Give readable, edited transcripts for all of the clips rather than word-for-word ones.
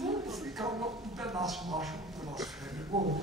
Vamos ficar um pedaço macho, um pedaço fêmea. Bom,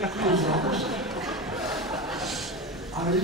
cruzamos. Aí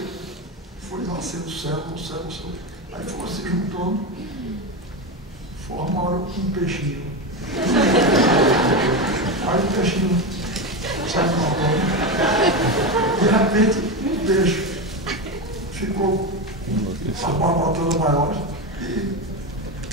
foi nascer o céu. Aí foram se juntando, formaram um peixinho. Aí o peixinho saiu na bola. De repente, um peixe ficou com as barbatanas maiores e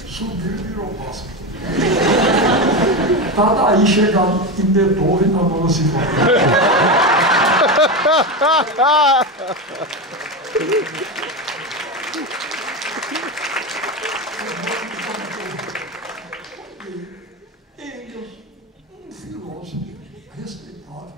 subiu e virou pássaro. Tá daí chegando em Beethoven na nona sinfonia. Engels, um filósofo respeitado.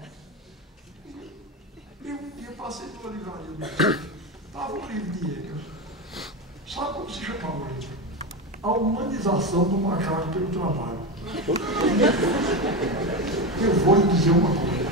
Eu passei pela livraria dele. Estava um livro de Engels. Sabe como se chamava o livro? A humanização do macaco pelo trabalho. Eu vou lhe dizer uma coisa.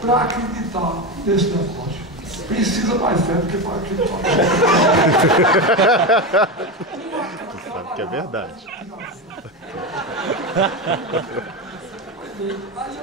Para acreditar nesse negócio, precisa mais fé do que para acreditar. Tu sabe que é verdade. Aí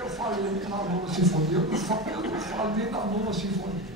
eu falei na nona sinfonia, eu não falei na nona sinfonia,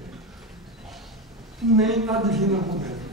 nem na Divina Comédia.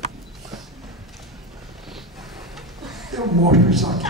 Eu mostro isso aqui.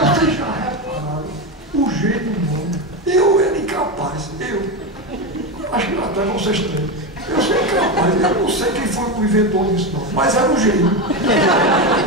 Vocês já repararam o jeito humano? Eu era incapaz, acho que até vocês têm. Eu sou incapaz, eu não sei quem foi o inventor disso não, mas era um jeito.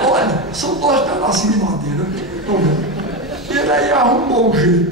Olha, são dois pedacinhos de madeira, estão vendo? Ele aí arrumou um jeito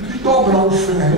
de dobrar o ferro,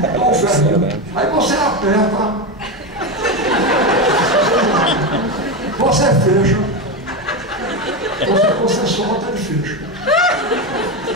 botar o ferrinho. Aí você aperta, você fecha, você solta e fecha.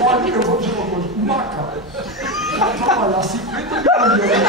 Olha, eu vou dizer uma coisa, um macaco vai trabalhar 50 milhões de anos.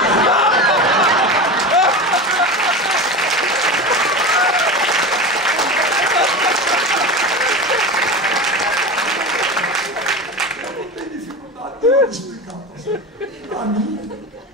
Para mim,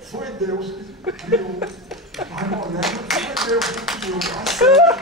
foi Deus que criou as moléculas, foi Deus que criou a célula,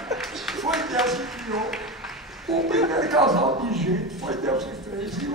foi Deus que criou o primeiro casal de gente, foi Deus que fez, e o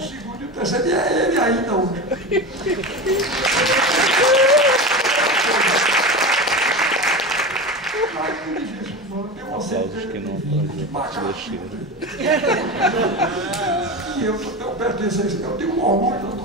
segundo e o terceiro, e é ele ainda hoje. Aí ele disse, mano, tem uma certeza que não pode e eu pertenço a isso, eu tenho um orgulho também.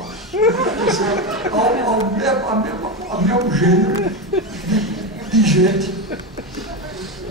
Ao mesmo gênero de gente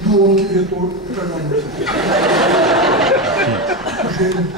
do homem que inventou o pegador. O gênero.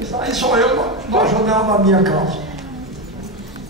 Isso aí sou eu na janela da minha casa.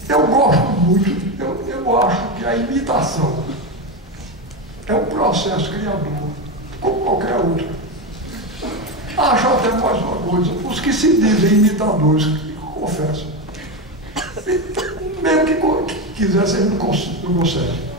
Eu gosto muito, eu acho que a imitação é um processo criador, como qualquer outro. Acho até mais uma coisa, os que se dizem imitadores, confesso, mesmo que quisessem, não conseguem.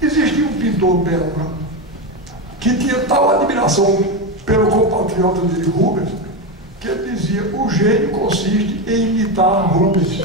Existia um pintor belga que tinha tal admiração pelo compatriota dele, Rubens, que ele dizia, o gênio consiste em imitar Rubens.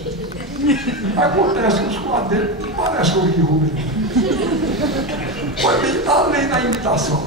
Acontece que os quadros dele não parecem com o de Rubens. Foi bem além da imitação.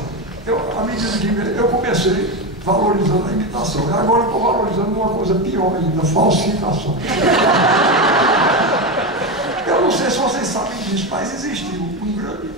À medida que eu comecei valorizando a imitação, e agora estou valorizando uma coisa pior ainda, falsificação. Eu não sei se vocês sabem disso, mas existiu um grande,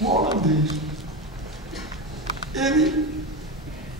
um holandês.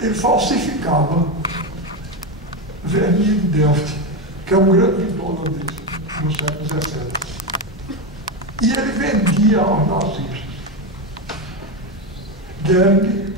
Ele falsificava Vernier de Delft, que é um grande pintor holandês no século XVII. E ele vendia aos nazistas. Goering,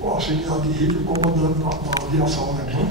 o auxiliar de Hitler, comandante da aviação alemã,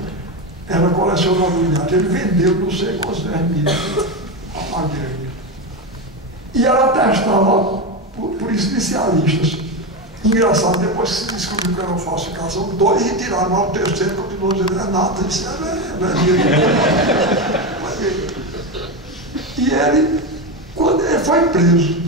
era colecionador de arte. Ele vendeu, não sei quantos vermelhos, a Goering. E era testada por especialistas. Engraçado, depois que se descobriu que era uma falsificação, dois retiraram, mas o terceiro continuou dizendo, é nada, isso é vermelho. E ele, quando ele foi preso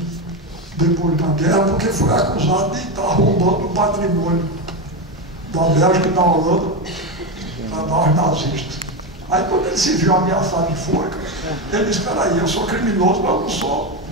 depois da guerra, porque foi acusado de estar roubando o patrimônio da Bélgica e da Holanda, para dar aos nazistas. Aí quando ele se viu ameaçado de forca, ele disse, espera aí, eu sou criminoso, mas eu não sou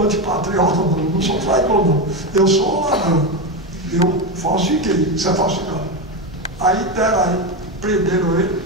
antipatriota, não, eu não sou traidor, não. Eu sou ladrão. Eu falsifiquei, isso é falsificado. Aí prenderam ele,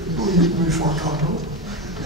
no enforcador.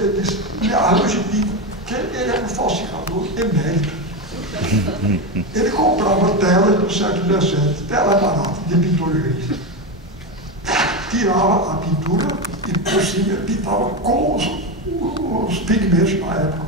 Ele disse, me arranje de que ele era um falsificador emérito. Ele comprava telas do século XVII, tela barata, de pintura gris. Tirava a pintura e por cima ele pintava com os pigmentos na época.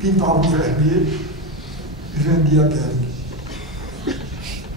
Pintava o vermelho e vendia aquele.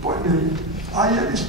Pois bem, aí ele disse,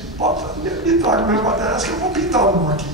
me traga o meu material que eu vou pintar um aqui.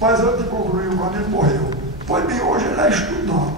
Mas antes de concluir o quadro, ele morreu. Pois bem, hoje ele é estudado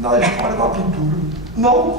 na história da pintura. Não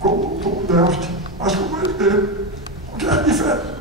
como Delft, mas como ele teve. Porque é diferente.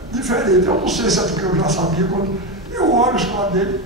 Eu não sei se é porque eu já sabia quando eu olho os quadros dele,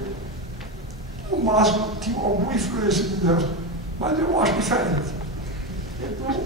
no máximo tinha alguma influência de Delft, mas eu acho diferente. Então,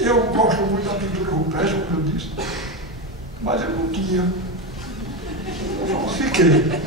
eu gosto muito da pintura rupestre, como eu disse, mas eu não tinha. Eu fiquei.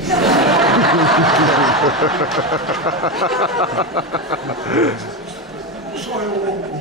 Não sou eu louco.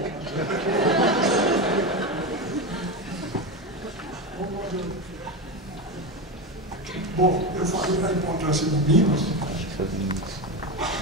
Bom, eu falei da importância de Minas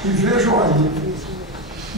e vejam aí,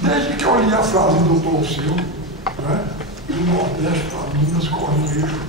desde que eu li a frase do Dr. Seu, né, do Nordeste para Minas corre um eixo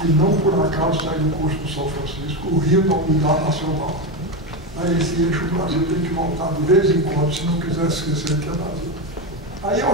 que não por acaso segue o curso do São Francisco, o Rio da Unidade Nacional. Aí esse eixo o Brasil tem que voltar de vez em quando, se não quiser esquecer que é Brasil. Aí eu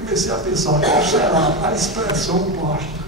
comecei a pensar, qual será a expressão plástica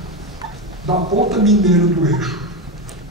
da ponta mineira do eixo?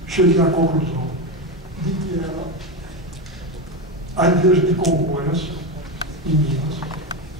Cheguei à conclusão de que era a igreja de Congonhas, em Minas,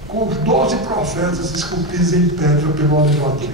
com os 12 profetas esculpidos em pedra pelo Alejandro.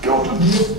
Que outro dia,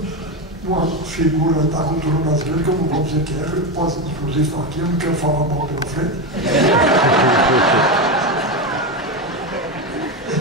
uma figura da cultura brasileira, que eu não vou dizer quem é, ele pode inclusive estar aqui, eu não quero falar mal pela frente.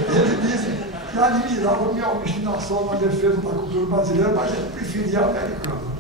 Ele disse que admirava a minha obstinação na defesa da cultura brasileira, mas ele preferia a americana.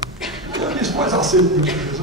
Eu disse, mas aceito, meu Deus.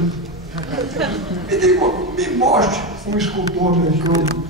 Me mostre um escultor americano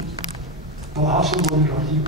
da raça do Aleijadinho.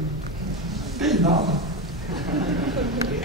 Tem nada.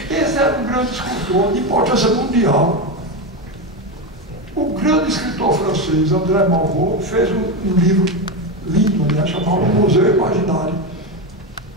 Esse era um grande escultor de importância mundial. O grande escritor francês, André Malraux, fez um livro lindo, aliás, chamado Museu Imaginário.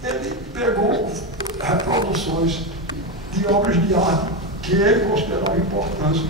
Ele pegou reproduções de obras de arte que ele considerava importantes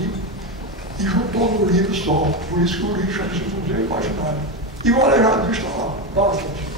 e juntou num livro só. Por isso que o livro chama-se Museu Imaginário. E o Aleijadinho está lá. Dá uma frente.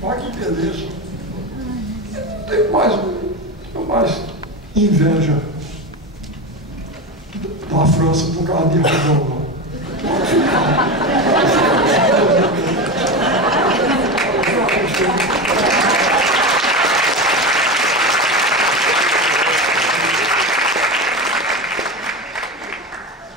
Olha que beleza. Não tenho mais inveja da França por causa de Rodolfo, não.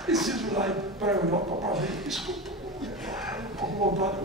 Preciso ir lá para a Europa para ver isso. Com vontade.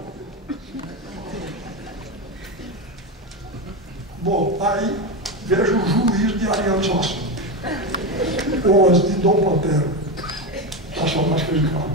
Bom, aí vejo o juiz de Ariano Suassuna, ou de Dom Pantero, a sua mais criticada.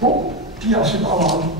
Bom, tinha assinalado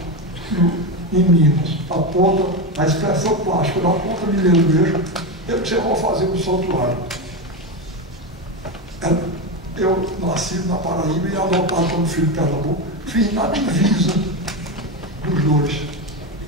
em Minas a expressão plástica da ponta mineira do eixo, eu disse, eu vou fazer um santuário. Eu nasci na Paraíba e adotado como filho de Pernambuco, fiz na divisa dos dois,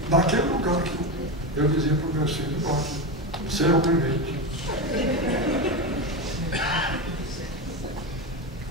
daquele lugar que eu dizia para o meu filho, você é o primeiro.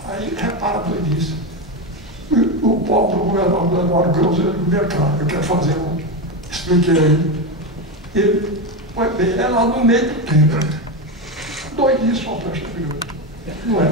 Aí, repara no início, o pobre governador Eduardo Grãos, ele me cara, eu quero fazer um, expliquei aí. Ele, pois bem, é lá no meio do tempo. Doidíssimo a festa grande. Não é?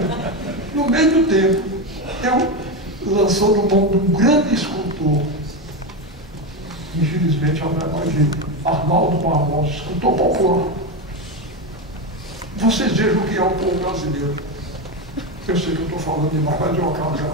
No meio do tempo, eu lançou no nome de um grande escultor, infelizmente já não é mais vivo, Arnaldo Barbosa, escultor popular. Vocês vejam o que é o povo brasileiro. Eu sei que eu estou falando demais, vai trocar já.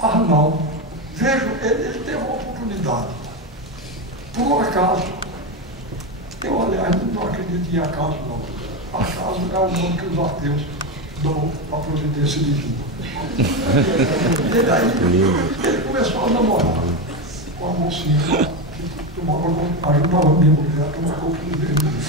Arnaldo, vejam, ele teve uma oportunidade Por um acaso, eu, aliás, não acredito em acaso, não. Acaso é o nome que os ateus dão para a providência divina. Ele aí, ele começou a namorar com a mocinha que ajudava a minha mulher a tomar conta do vermelho.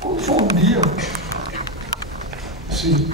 Quando foi um dia, sim,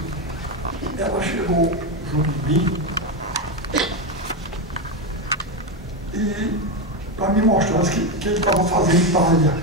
ela chegou junto de mim e para me mostrar que ele estava fazendo talha.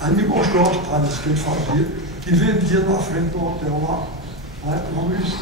Aí me mostrou as talhas que ele fazia e vendia na frente do hotel lá, no Luiz.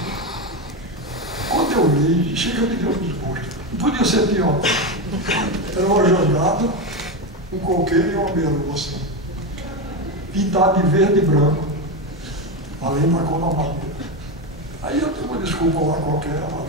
Quando eu olhei, chega me deu um desgosto. Não podia ser pior. Era uma jangada, um coqueiro e uma meia-lua assim. Pintado de verde e branco, além da cor da madeira. Aí eu tenho uma desculpa lá qualquer, ela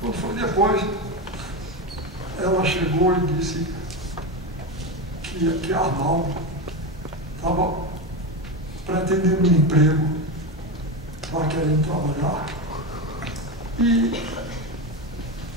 quando foi depois, ela chegou e disse que Arnaldo estava pretendendo um emprego, estava querendo trabalhar, e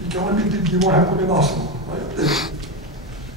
que ela me pediu uma recomendação. Aí eu dei.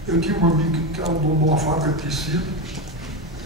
Eu tinha um amigo que era dono de uma fábrica de tecido,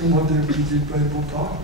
eu mandei o pedido para ele botar,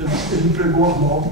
ele empregou Arnaldo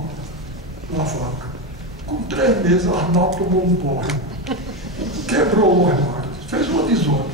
na fábrica. Com 3 meses, Arnaldo tomou um porre, quebrou o armário, fez uma desordem.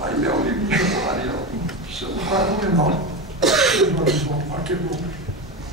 Aí meu amigo me chamou, Ariel, você não vai comer nada, fez uma desordem, mas quebrou.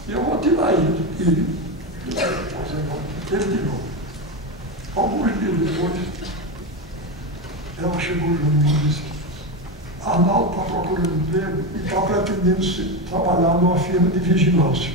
E eu vou tirar ele. Ele tirou. Alguns dias depois, ela chegou junto de mim e disse: Arnaldo está procurando emprego e está pretendendo trabalhar numa firma de vigilância.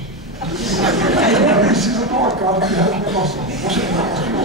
Precisa de uma carta de recomendação. Você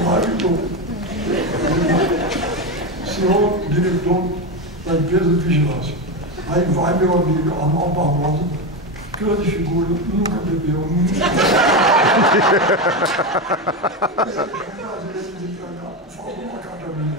vai e dou. Senhor diretor da empresa de vigilância. Aí vai meu amigo Arnaldo Barbosa, grande figura, nunca bebeu, falou uma carta minha.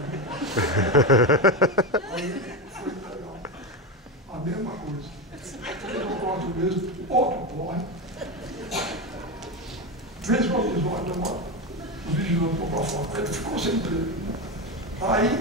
Aí foi pegar a mesma coisa. Eu gosto mesmo, outro porre. Fez uma desordem, o vigilante foi para fora. Ele ficou sem emprego. Aí,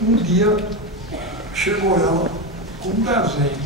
um dia, chegou ela com um desenho.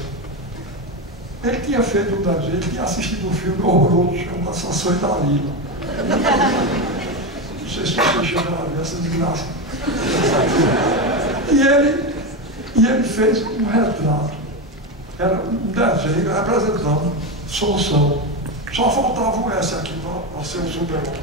Ele tinha feito um desenho, ele tinha assistido um filme horroroso chamado Sansão e Dalila. Não sei se você chegaram a ver essa desgraça. E ele fez um retrato. Era um desenho representando Sansão. Só faltava um S aqui para ser um super-homem.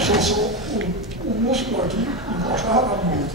Sansão, o músculo aqui encostava na mão.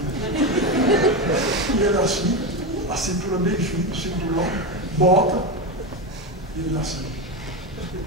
E ele assim, a cintura bem fina, o cinturão, bota, e ele assim.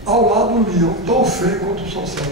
Ao lado um leão, tão feio quanto o Sansão.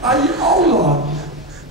Aí, ao lado,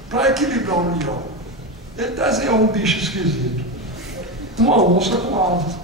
para equilibrar o leão, ele desenhou um bicho esquisito. Uma onça com asas.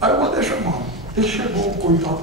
Aí eu mandei chamar. Ele chegou, coitado,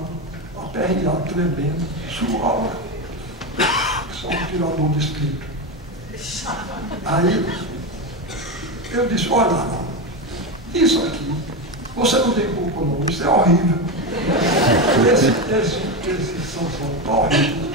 aperreado, tremendo, suava, só um tirador de espírito. Aí eu disse: olha, isso aqui, você não tem culpa não, isso é horrível. Esse Sansão está horrível.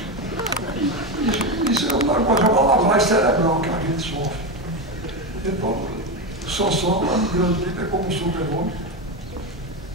Isso é uma coisa, uma lavagem cerebral que a gente sofre. Então, o Sansão lá no grande livro é como um super-homem.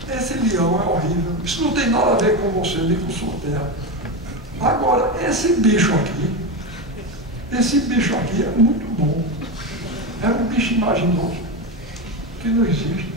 Esse leão é horrível, isso não tem nada a ver com você, nem com sua terra. Agora, esse bicho aqui é muito bom. É um bicho imaginoso, que não existe.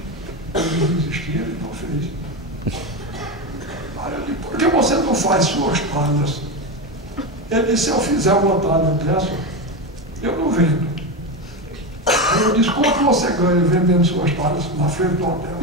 Ele não existia, ele não fez. Aí eu digo: por que você não faz suas talhas? Ele disse: se eu fizer uma talha dessa, eu não vendo. Aí eu disse: quanto você ganha vendendo suas talhas na frente do hotel?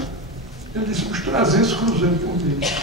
Ele disse: uns 300 cruzeiros por mês.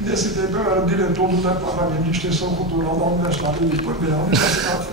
Nesse tempo eu era diretor do Departamento de Extensão Cultural da Universidade. Ele disse: pois bem, a Universidade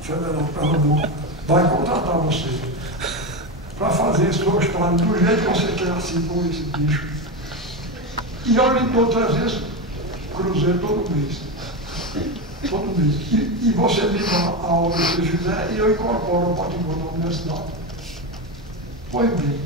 Federal de Pernambuco vai contratar você para fazer suas talhas do jeito que você quer, assim, com esse bicho. E eu lhe dou 300 cruzeiros todo mês. Todo mês. E você me dá a obra que você fizer e eu incorporo o patrimônio da universidade. Pois bem,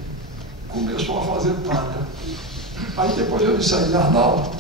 começou a fazer talha. Aí depois eu disse a ele: Arnaldo,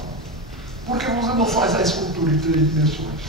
por que você não faz a escultura em 3 dimensões?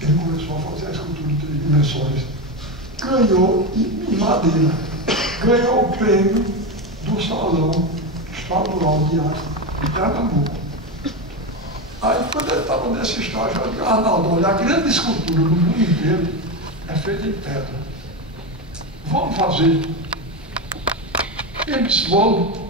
Ele começou a fazer a escultura em 3 dimensões. Ganhou em madeira. Ganhou o prêmio do Salão Estadual de Arte de Pernambuco. Aí, quando ele estava nesse estágio, eu disse: Arnaldo, olha, a grande escultura no mundo inteiro é feita em pedra. Vamos fazer. Ele disse: vamos.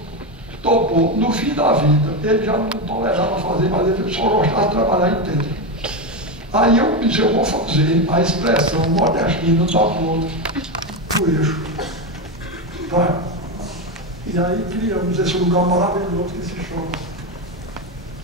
Topou. No fim da vida, ele já não tolerava fazer, mas ele só gostava de trabalhar em pedra. Aí eu disse: eu vou fazer a expressão nordestina da ponta do eixo. Tá? E aí criamos esse lugar maravilhoso que se chama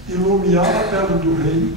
Ilumiar a Pedra do Rei.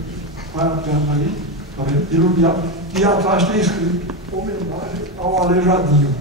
Vai a perna aí, tá vendo? Ilumiar. E atrás tem escrito homenagem ao Aleijadinho.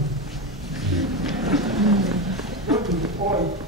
Olha,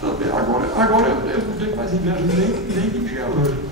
também, agora eu não tenho mais inveja nem de engenheiro.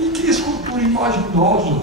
E que escultura imaginosa!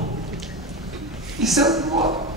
Isso é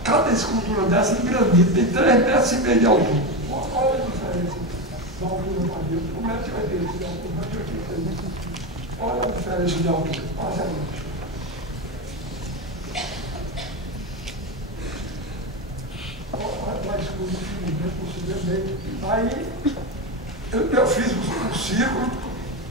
cada escultura dessa em granito, tem 3,5 metros de altura. Olha a diferença da altura para Deus. Como é que vai ter isso de altura? Olha a diferença de altura. Olha a Aí eu fiz um círculo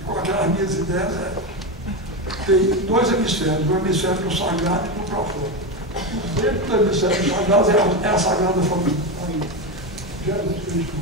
com aquelas minhas ideias. Tem 2 hemisférios, o hemisfério sagrado e o profano. Dentro do hemisfério sagrado é a Sagrada Família. Aí, Jesus Cristo,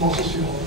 Nossa Senhora.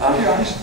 Aliás,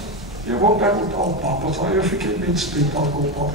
eu vou perguntar ao Papa, só eu fiquei bem despeitado com o Papa.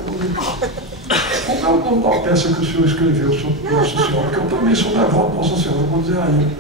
Como é o nome da peça que o senhor escreveu sobre Nossa Senhora? Que eu também sou devoto de Nossa Senhora, eu vou dizer a ele.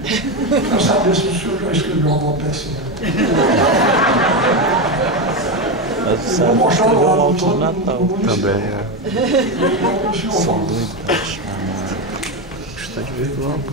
Quero saber se o senhor já escreveu alguma pecinha. Eu vou mostrar lá no município. Também é. São doidas. Gostei de ver logo.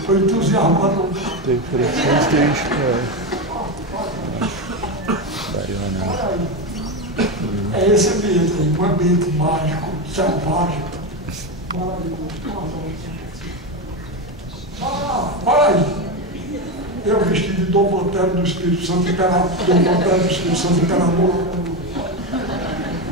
Estou entusiasmado. Tem preções É esse ambiente aí, um ambiente mágico, selvagem, maravilhoso. Olha aí, eu vesti de Dom Botelho do Espírito Santo, imperador,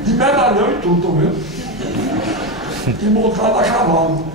de medalhão e tudo, estão vendo? E montado a cavalo.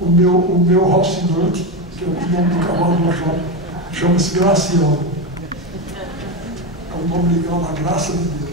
O meu Rocinante, que é o nome do cavalo do Oxóssi, chama-se Graciano. É um nome ligado à graça de Deus.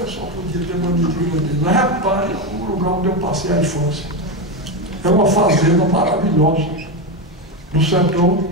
Eu só podia ter mania de grandeza. Mas repare o lugar onde eu passei a infância. É uma fazenda maravilhosa no sertão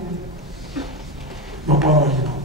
da Paraíba.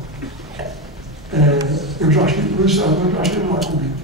Eu já estive no sertão, eu já estive lá comigo.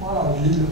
Maravilha.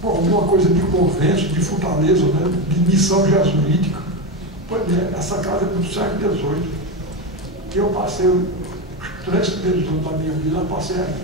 Bom, alguma coisa de convento, de Fortaleza, né? De missão jesuítica. Pois é, essa casa é do século XVIII. E eu passei os 3 primeiros anos da minha vida, eu passei aí.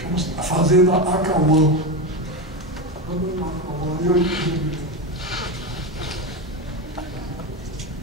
Chama-se a Fazenda Acauã.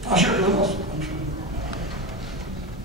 Está chegando.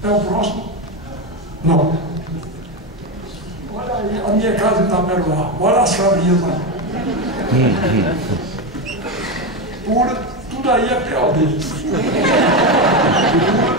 É o próximo? Não. Olha aí, a minha casa em Itaperuá. Olha as cabrinhas lá. Tudo aí é POD.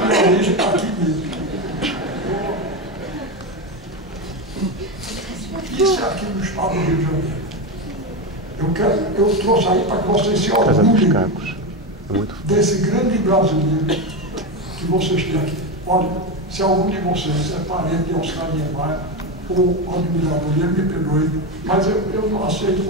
A origem está aqui mesmo. Isso é aqui no estado do Rio de Janeiro. Eu trouxe aí para que vocês se orgulhem desse grande brasileiro que vocês têm aqui. Olha, se algum de vocês é parente de Oscar Niemeyer ou admirador, ele me perdoe, mas eu não aceito.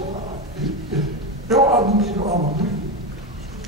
Eu admiro muito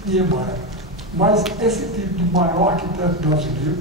Niemeyer, mas esse tipo de maior arquiteto brasileiro,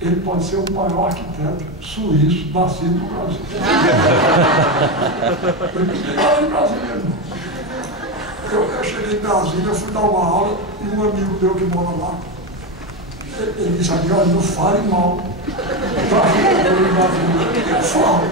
ele pode ser o maior arquiteto suíço nascido no Brasil. Eu não brasileiro. Eu cheguei em Brasília, eu fui dar uma aula e um amigo meu que mora lá, ele disse: olha, não fale mal da arquitetura em Brasília. Eu falo.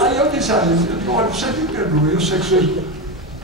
Aí eu disse a ele: olha, você me perdoe, eu sei que vocês.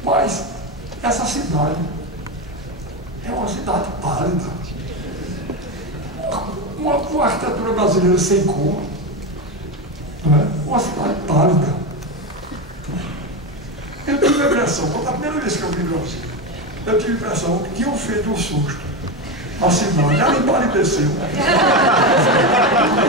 Mas essa cidade É uma cidade pálida. Uma arquitetura brasileira sem cor. Não é? Uma cidade pálida. Eu tive a impressão, quando a primeira vez que eu vi Brasília, eu tive a impressão que tinham feito um susto. A cidade, ela empalideceu. E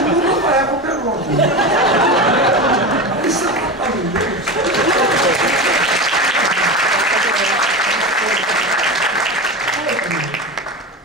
nunca mais recuperou aquilo. Isso é maravilhoso.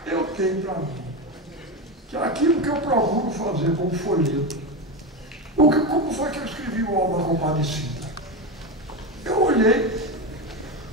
Eu tenho para mim que aquilo que eu procuro fazer como folheto, como foi que eu escrevi o Alma Compadecida? Eu olhei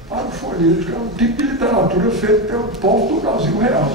para o folheto, que é um tipo de literatura feito pelo povo do Brasil real.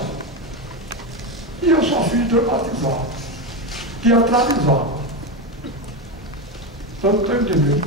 E eu só fiz dramatizar, teatralizar. Você não está entendendo?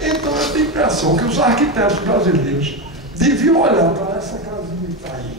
Então eu tenho a impressão que os arquitetos brasileiros deviam olhar para essa casinha que está aí,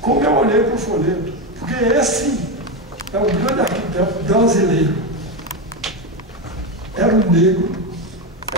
como eu olhei para o folheto, porque esse é o grande arquiteto brasileiro. Era um negro,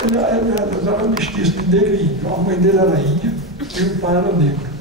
ele era mestiço de negro e índio. A mãe dele era índia e o pai era negro.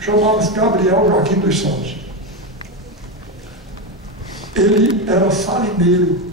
Chamava-se Gabriel Joaquim dos Santos. Ele era salineiro.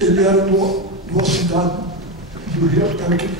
Ele era de uma cidade do Rio,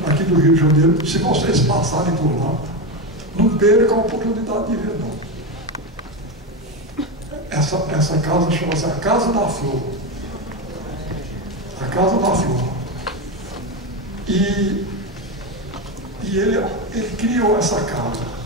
aqui do Rio de Janeiro. Se vocês passarem por lá, não percam a oportunidade de ver, não. Essa casa chama-se a Casa da Flor. A Casa da Flor. E ele criou essa casa.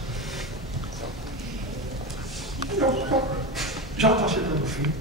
Já está chegando o fim.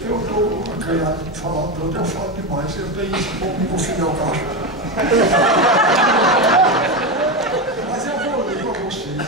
Eu estou acanhado de falar tanto, eu falo demais. Eu tenho isso como filho ao caixa. Mas eu vou ler para vocês.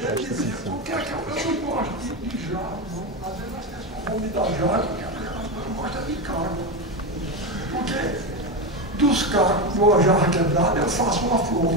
Ele dizia, por que é que eu não gosto de jarro, não? Às vezes as pessoas vão me dar jarro, porque eu não gosto de cargo. Porque dos cargos, de uma jarra quebrada, eu faço uma flor.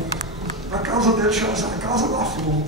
A casa dele chama-se a Casa da Flor.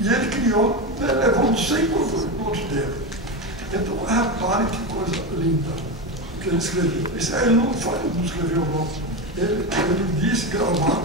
E ele criou, ele levou uns 100 minutos dele. Então, repare que coisa linda que ele escreveu. Isso aí ele não escreveu, não. Ele disse gravar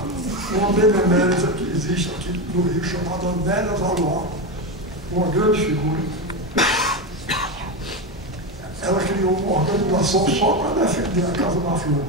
uma benemérita que existe aqui no Rio, chamada Nélia Valois, uma grande figura. Ela criou uma organização só para defender a Casa da Flor.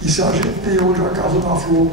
E se a gente tem hoje a Casa da Flor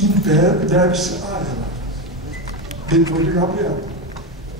em pé, deve-se a ela. Depois de Gabriel.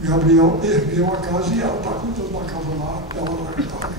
Gabriel ergueu a casa e ela está cuidando da casa lá, ela vai estar.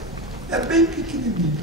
É bem pequenininho.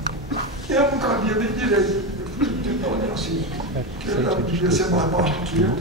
Eu não cabia nem direito. Então, assim, que ele devia ser mais baixo que eu.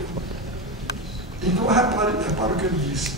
Então, repare o que ele disse.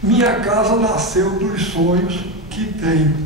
Minha casa nasceu dos sonhos que tenho.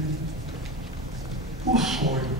O sonho.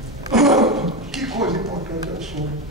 Que coisa importante é o sonho.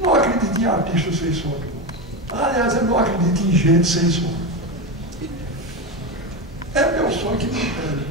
Não acredito em artista sem sonho. Aliás, eu não acredito em gente sem sonho. É meu sonho que me impede.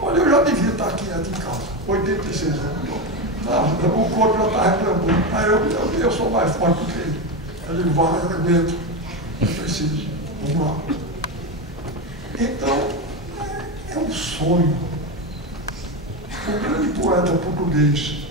Olha, eu já devia estar quieto em casa, 86 anos. O corpo já está reclamando. Aí eu sou mais forte do que ele. Ele vai, eu aguento. Eu preciso. Vamos lá. Então, é um sonho. O grande poeta português,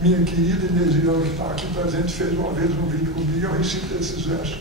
minha querida Inesiana, que está aqui presente, fez uma vez um vídeo comigo e eu recito esses versos.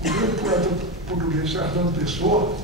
O grande poeta português, Fernando Pessoa,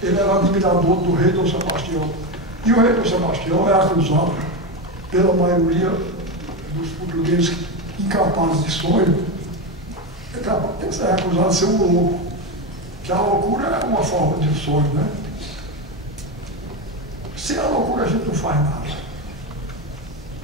ele era admirador do rei Dom Sebastião. E o rei Dom Sebastião é acusado pela maioria dos portugueses incapazes de sonho, é acusado de ser um louco. Que a loucura é uma forma de sonho, né? Sem a loucura a gente não faz nada.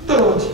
Dante,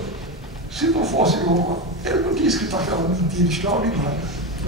se não fosse louco, ele não tinha escrito aquela mentira extraordinária,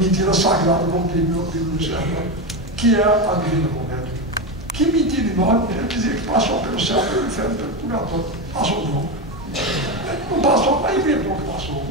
mentira sagrada, como diz meu amigo Luiz Fernando, que é a Divina Comédia. Que mentira enorme, ele dizia que passou pelo céu, pelo inferno, pelo purgatório. Passou não. Ele não passou, mas inventou que passou.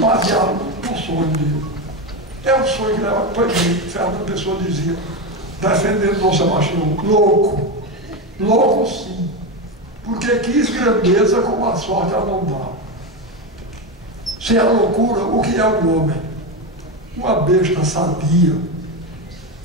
Baseado no sonho dele. É um sonho que leva para mim. Fernando Pessoa dizia, defendendo Dom Sebastião, louco. Louco sim. Porque quis grandeza como a sorte a não dá. Se é loucura, o que é o homem? Uma besta sadia,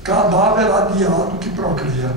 cadáver adiado que procria.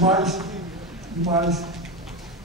Mas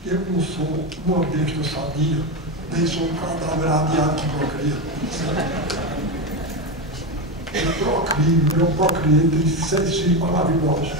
eu não sou uma besta sadia, nem sou um cadáver adiado que procria. Eu procriei, tem 6 filhos maravilhosos.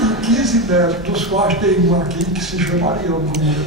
E 15 netos, dos quais tem um aqui que se chama Ariano comigo.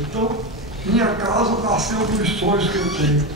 Então, minha casa nasceu dos sonhos que eu tenho.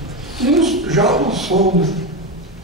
Uns já no sono,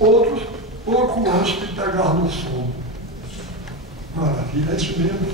outros pouco antes de pegar no sono. Maravilha, é isso mesmo.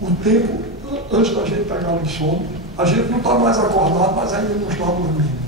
O tempo, antes da gente pegar no sono, a gente não está mais acordado, mas ainda não está dormindo.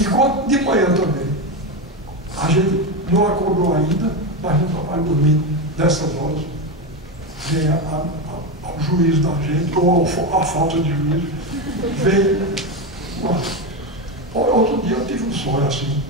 E quando de manhã também. A gente não acordou ainda, mas não está mais dormindo. Dessas horas, vem ao juízo da gente, ou a falta de juízo, vem. Outro dia eu tive um sonho assim.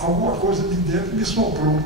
Alguma coisa de dentro me soprou,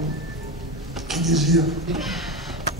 que dizia: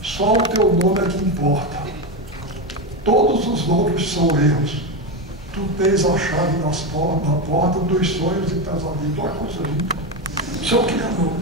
só o teu nome é que importa. Todos os outros são erros. Tu tens a chave na porta dos sonhos e pesadelos. Olha coisa linda. Se eu queria não.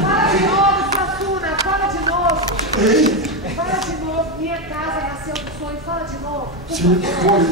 Fala de novo, Sassuna, fala de novo. Ei! Fala de novo, minha casa nasceu do sonho, fala de novo. Sim, foi.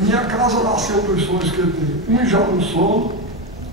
Minha casa nasceu dos sonhos que eu tenho. Uns já no sono,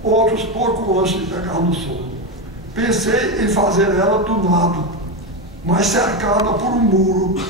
outros pouco antes de pegar no sono. Pensei em fazer ela do nada, mas cercada por um muro,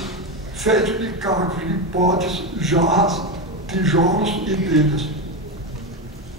feito de cacos, de potes, jarras, tijolos e telhas.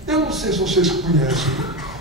Eu não sei se vocês conhecem,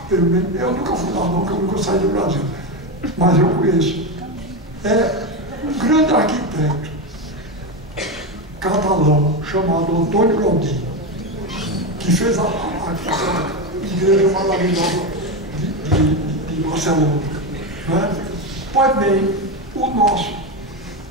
eu nunca fui lá não, porque eu nunca saí do Brasil, mas eu conheço. É um grande arquiteto catalão chamado Antônio Gaudí, que fez a igreja maravilhosa de Barcelona. Né? Pois bem, o nosso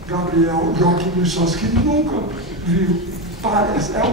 Gabriel Joaquim dos Santos, que nunca viu, parece, é o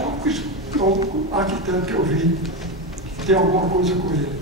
único arquiteto que eu vi, tem alguma coisa com ele.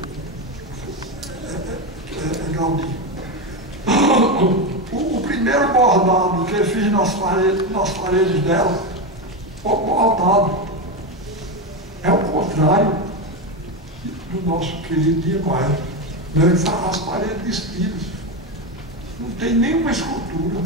É Gaudí. O primeiro bordado que eu fiz nas paredes dela, o bordado é o contrário do nosso querido Niemeyer. Ele faz as paredes despidas. Não tem nenhuma escultura,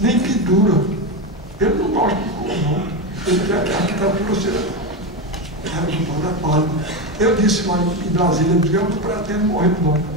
nem pintura. Ele não gosta de cor, não. Ele quer que a arquitetura seja resultado pálido. Eu disse lá em Brasília, eu não pretendo morrer, não.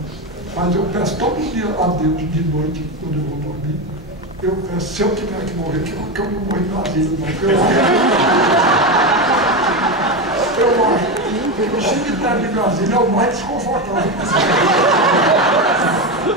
Mas eu peço todo dia a Deus, de noite, quando eu vou dormir, eu peço, se eu tiver que morrer, que eu não morro em Brasília, não. Eu acho que o cemitério de Brasília é o mais desconfortável.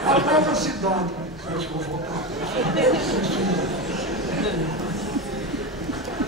A própria cidade é desconfortável.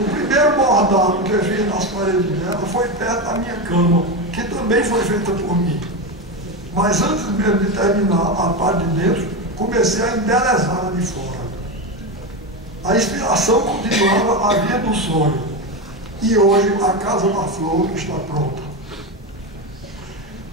O primeiro bordado que eu vi nas paredes dela foi perto da minha cama, que também foi feita por mim. Mas antes mesmo de terminar a parte de dentro, comecei a embelezar a de fora. A inspiração continuava a vir do sonho. E hoje a Casa da Flor está pronta.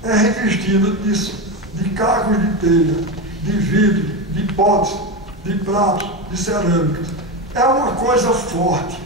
É revestida de cacos de telha, de vidro, de potes, de pratos, de cerâmicas. É uma coisa forte.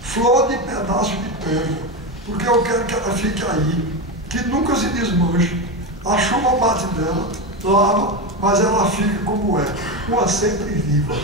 Flor de pedaço de pedra. Porque eu quero que ela fique aí, que nunca se desmanche. A chuva bate dela, lava, mas ela fica como é, uma sempre viva.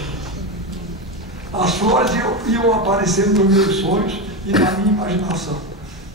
As flores iam aparecendo nos meus sonhos e na minha imaginação.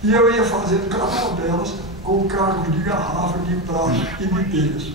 E eu ia fazendo cada uma delas com cacos de garrafa, de prato e de telhas.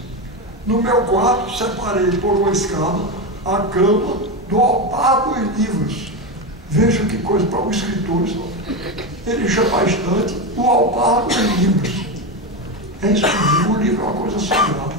No meu quarto, separei por uma escada a cama do altar dos livros. Veja que coisa para o escritor. Ele chama a estante o altar dos livros. É isso mesmo, o livro é uma coisa sagrada.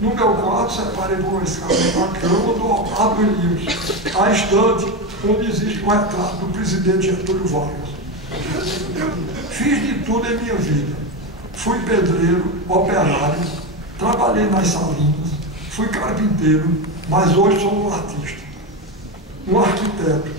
No meu quarto, separei por uma escada a cama do altar dos livros. A estante onde existe o retrato do presidente Getúlio Vargas. Fiz de tudo em minha vida. Fui pedreiro, operário, trabalhei nas salinas, fui carpinteiro, mas hoje sou um artista, um arquiteto,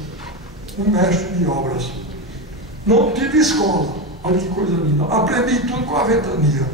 um mestre de obras. Não tive escola. Olha que coisa linda. Aprendi tudo com a ventania.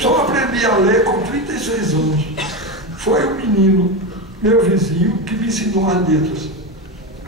Só aprendi a ler com 36 anos. Foi um menino, meu vizinho, que me ensinou as letras.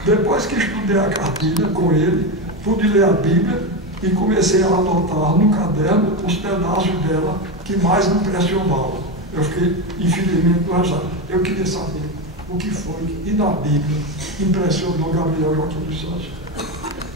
Depois que estudei a cartilha com ele, pude ler a Bíblia e comecei a anotar no caderno os pedaços dela que mais me impressionavam. Eu fiquei infelizmente enojado. Eu queria saber o que foi e na Bíblia impressionou Gabriel Joaquim dos Santos.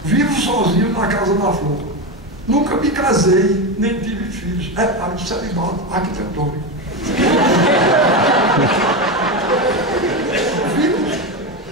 Vivo sozinho na casa da flor. Nunca me casei, nem tive filhos. É celibato arquitetônico.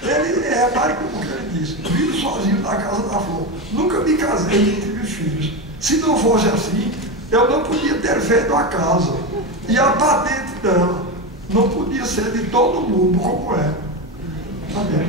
Ele é repare o que ele disse. Vivo sozinho na casa da flor. Nunca me casei, nem tive filhos. Se não fosse assim, eu não podia ter feito a casa. E a patente dela não podia ser de todo mundo como é.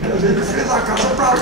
Quer dizer, ele fez a casa para...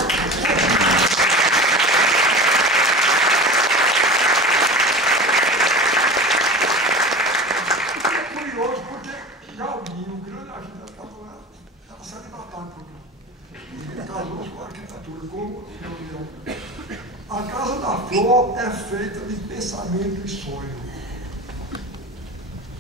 A casa da flor é feita de pensamento e sonho.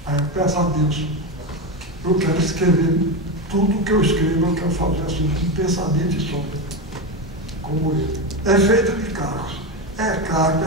Aí eu peço a Deus, eu quero escrever tudo que eu escrevo, eu quero fazer assim, de pensamento e sonho, como ele. É feita de cargos. É cargo,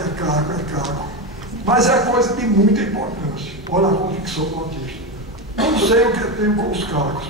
mas é coisa de muita importância. Olha a convicção do artista. Não sei o que eu tenho com os cargos.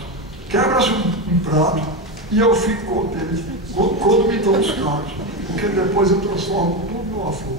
Quebra-se um prato e eu fico contente quando me dão os cargos, porque depois eu transformo tudo numa flor.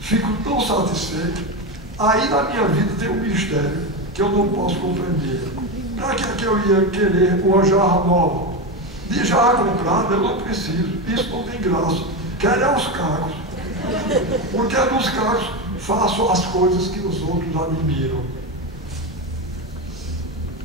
Fico tão satisfeito. Aí na minha vida tem um mistério que eu não posso compreender. Para que eu ia querer uma jarra nova? De jarra comprada eu não preciso. Isso não tem graça. Quero é os cargos. Porque nos cargos faço as coisas que os outros admiram.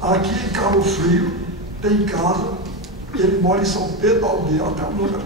Aqui em Cabo Frio tem casa, ele mora em São Pedro da Aldeia, até o nome do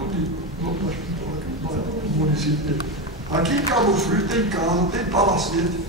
município dele. Aqui em Cabo Frio tem casa, tem palacete,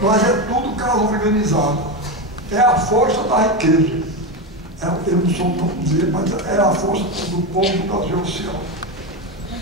mas é tudo casa organizada. É a força da riqueza. Eu não sou tão dizer, mas é a força do povo do Brasil Oficial.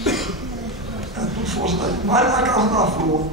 É tudo força da riqueza. Mas na Casa da Flor,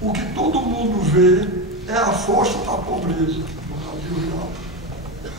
o que todo mundo vê é a força da pobreza no Brasil real.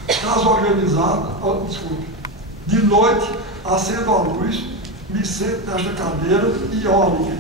Casa organizada, desculpe. De noite, acendo a luz, me sento nesta cadeira e olho,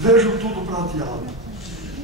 vejo tudo prateado.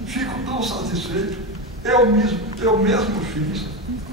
Fico tão satisfeito, eu mesmo fiz,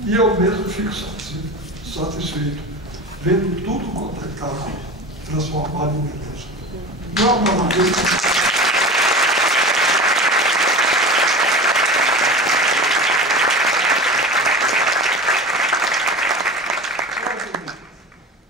e eu mesmo fico satisfeito, vendo tudo quanto é carro transformado em beleza. Não é uma maravilha?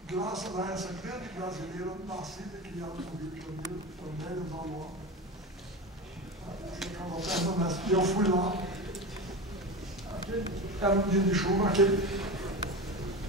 Graças a essa grande brasileira, nascida e criada no Rio de Janeiro, Andréia Valor, e eu fui lá, era um dia de chuva, aquele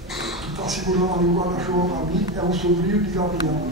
que está segurando ali o guarda-chuva para mim, é um sobrinho de Gabriel.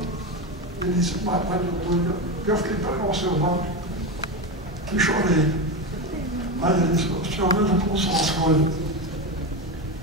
Ele disse, pai, doutor, eu fiquei tão emocionado que chorei. Aí ele disse, o senhor mesmo como são as coisas.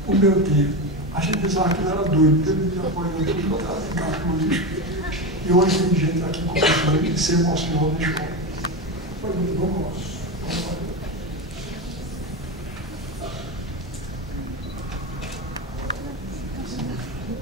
O meu tio, a gente pensava que ele era doido, ele me apoiou, ele botava em casa no lixo. E hoje tem gente aqui com pessoas que se emociona e chora. Vamos lá.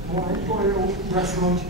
Bom, aí estou eu, na fronte.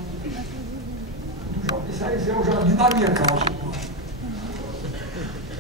Isso aí é o jardim da minha casa.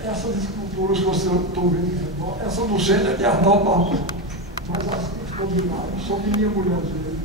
Essas esculturas que você está vendo, essa do centro é de Arnaldo Barroso. Mas as que estão de lado são de minha mulher dele.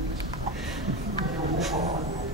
Eu vou falar agora.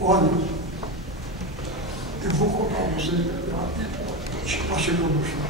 Olha, eu vou contar a vocês, está chegando no chão.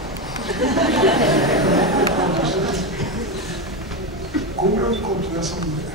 Como eu encontrei essa mulher?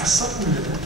Essa mulher,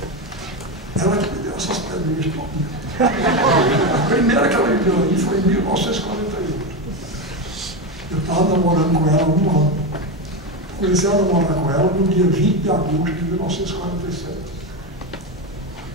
ela que me deu essas pedrinhas para mim. A primeira que ela me deu aí foi em 1948. Eu estava namorando com ela há um ano. Comecei a namorar com ela no dia 20 de agosto de 1947.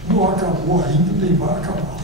Não acabou ainda, nem vai acabar.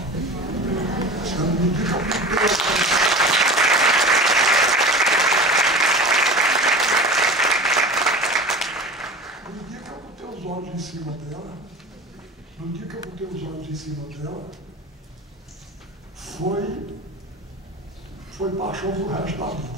No dia que eu botei os olhos em cima dela, foi paixão pro resto da vida.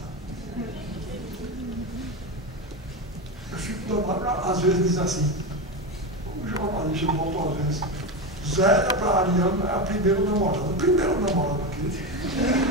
fico danado, às vezes diz assim, o jornalista voltou às vezes, Zélia para Ariana é a primeira namorada. A primeira namorada aqui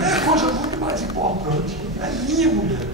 é coisa muito mais importante. É minha mulher.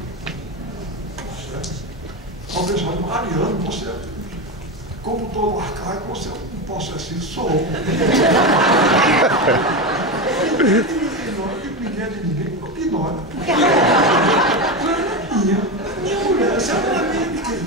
Talvez Ariana, você, como todo arcaico, você é um possessivo, sou. Ninguém é de ninguém, ignora. Minha mulher, você não é minha de quem?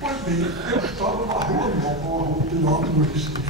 Pois bem, eu estava na rua Nova, Pilar do Recife,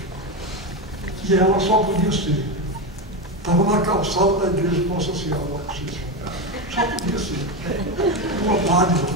e ela só podia ser. Estava na calçada da igreja de Nossa Senhora, lá com vocês. Só podia ser. Uma dádiva,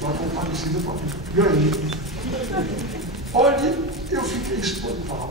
uma comparecida para mim. Ganhei. Olha, eu fiquei espantado.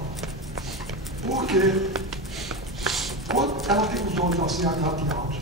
Porque quando ela tem os olhos assim agradeados,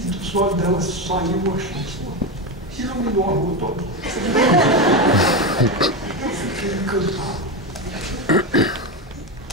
e dos olhos dela saiu uma chance, iluminou a rua toda. Eu fiquei encantado.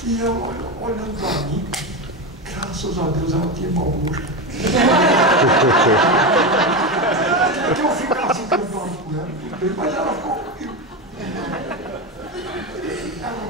E ela olhando para mim, graças a Deus ela tinha mau gosto. Eu ficasse encantado com ela, mas ela ficou comigo. Ela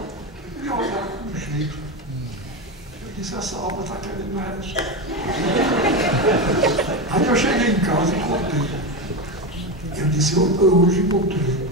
me olhava com um jeito. Eu disse, essa alma está querendo mais. Aí eu cheguei em casa e contei. Eu disse, eu hoje encontrei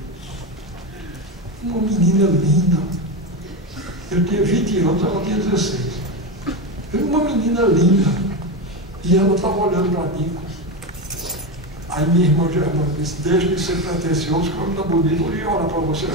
uma menina linda. Eu tinha 20 anos, ela tinha 16. Uma menina linda. E ela estava olhando para mim. Aí minha irmã Germana disse, deixa de ser pretencioso, que eu ainda bonito, eu ia orar para você.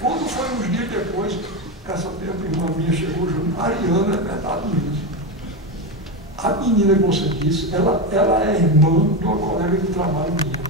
Quando foi uns dias depois, essa irmã minha chegou junto, Ariana, é verdade mesmo. A menina que você disse, ela é irmã de uma colega de trabalho minha.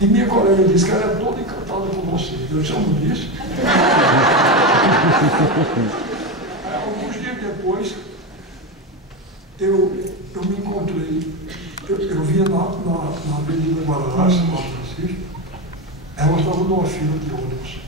E minha colega disse que ela é toda encantada com você. Eu disse, eu não disse? Alguns dias depois, eu me encontrei, eu vinha na Avenida Guararapes, lá no Recife, ela estava numa fila de ônibus.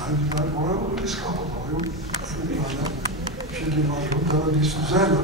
Aí eu disse, agora eu não escapa não. Eu fui lá, né? Cheguei lá junto, ela disse, Zélia,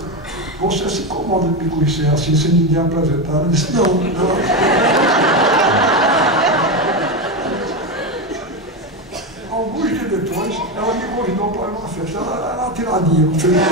você se incomoda de me conhecer assim, sem ninguém apresentar? Ela disse, não. Alguns dias depois, ela me convidou para ir numa festa. Ela era uma tiradinha, não fez nada.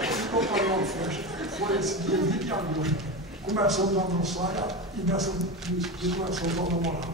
Me convidou para ir numa festa. Foi esse dia 20 de agosto. Começamos a dançar e nessa dia começamos a namorar.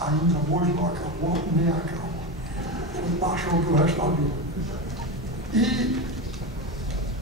Ainda hoje não acabou, nem acaba. Foi paixão do resto da vida.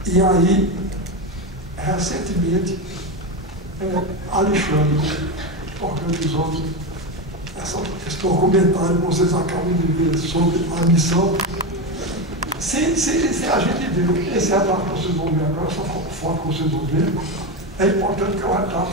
E aí, recentemente, Alexandre organizou esse documentário que vocês acabam de ver sobre a missão. Se a gente ver esse retrato que vocês vão ver agora, essa foto que vocês vão ver, é importante que o retrato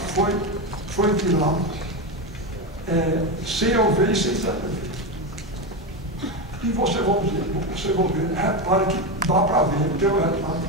foi tirado sem eu ver e sem saber ver. E vocês vão ver, repare que dá para ver pelo retrato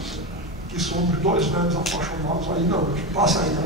que somos dois velhos apaixonados ainda hoje. Passa aí.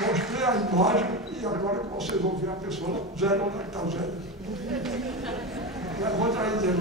Mostrei a imagem e agora que vocês vão ver a pessoa, Zé, onde é que está o Zé? Levanta aí, Zé.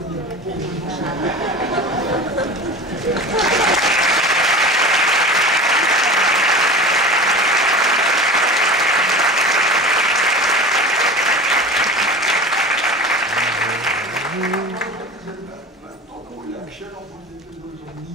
Toda mulher que chega ao poder de dois homens.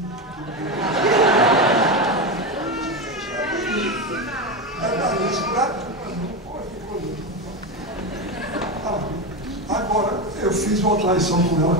Agora, eu fiz uma traição com ela,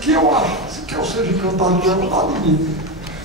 que eu acho que eu seja encantado com ela, não ninguém,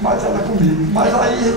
mas ela é comigo. Mas aí,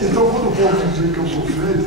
então quando o povo dizer que eu sou feio,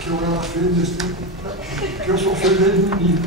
que eu era feio nesse tempo, que eu sou feio desde menino.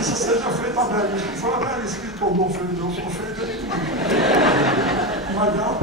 Isso seja feito a velhice, que foi a velhice que tornou feio, eu sou feio desde menino. Mas ela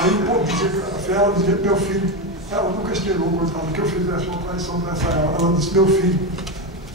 Aí o povo dizia que era feia, ela dizia, meu filho, ela nunca esperou, coitada, que eu fizesse uma traição dessa ela. Ela disse, meu filho,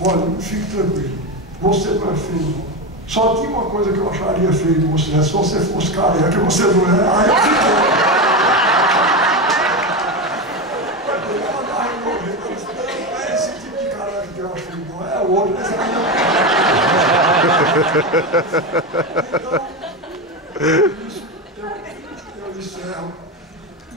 olha, fique tranquilo, você não é feio, não. Só tinha uma coisa que eu acharia feio em você, é se você fosse careca, você não é. Aí eu fiquei. Ela dava resolvendo, ela disse, não é esse tipo de careca que eu acho feio, não, é outro, esse aí eu encerro.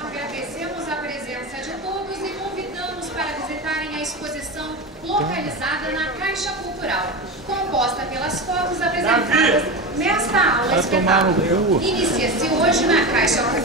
Agradecemos a presença de todos e convidamos para visitarem a exposição localizada na Caixa Cultural, composta pelas fotos apresentadas nesta aula espetáculo. Inicia-se hoje na Caixa Cultural.